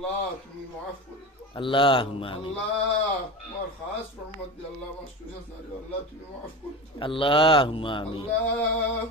আল্লাহ তুমি মাফ করে দাও আল্লাহুম্মা আমিন আল্লাহ তোমার খাস রহমত দিয়ে আল্লাহ মাস্টার সারি আল্লাহ তুমি মাফ করে দাও আল্লাহুম্মা আমিন আল্লাহ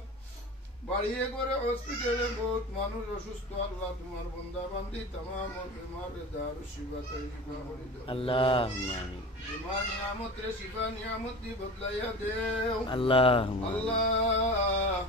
বাড়িয়ে করে হসপিটালে বহুত মানুষ অসুস্থ আল্লাহ তোমার বন্দা বান্দি तमाम बीमार दारू शिफा तैयबा করে দাও আল্লাহুম্মা আমিন बीमार नियामत रे शिफा नियामत दी बदलाया देव আল্লাহুম্মা আমিন আল্লাহ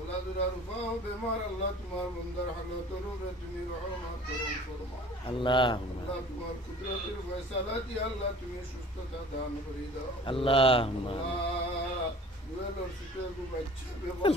ওলাদুরা রুফাও বেমার আল্লাহ তোমার বন্দার হালত রূপে তুমি রহমত করম ফরমাও আল্লাহুম্মা আল্লাহ তোমার কুদরতের ফয়সালা দিয়ে আল্লাহ তুমি সুস্থতা দান করে দাও আল্লাহুম্মা আমিন আল্লাহ দুয়েলোর সুতে গো বাচ্চা বেমার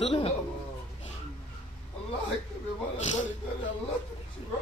আল্লাহ একটা বেমার আল্লাহ করে আল্লাহ তুমি শিফা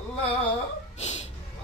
আল্লাহ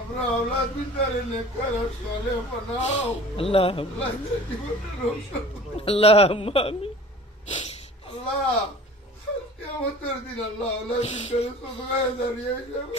আমরা औलाद বিদারে নেকর সালে বানাও আল্লাহুম্মা আল্লাহ জীবনের রোশন আল্লাহুম্মা আমিন আল্লাহ কিয়ামতের দিন আল্লাহ औलाद বিদারে সদগায় দাঁড়িয়ে যাবে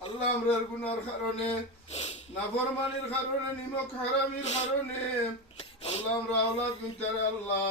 আল্লাহ আমরার গুনার কারণে নাফরমানির কারণে নিমক হারামির কারণে আল্লাহ আমরা औलाद বিদারে আল্লাহ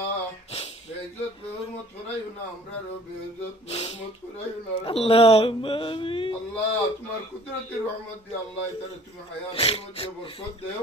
বেইজ্জত বেহুরমত করাইও না আমরারও বেইজ্জত বেহুরমত করাইও না আল্লাহুম্মা আমিন আল্লাহ তোমার কুদরতের রহমত দিয়ে আল্লাহ এটারে তুমি হায়াতের মধ্যে বরকত দেও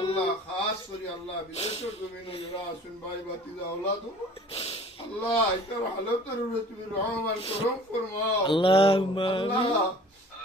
আল্লাহ খাস করে আল্লাহ বিদেশের জমিনে যারা আসুন ভাই বাতিজা औलाद আল্লাহ এটার হালতের উপরে তুমি রহমান করম ফরমাও আল্লাহুম্মা আমিন আল্লাহ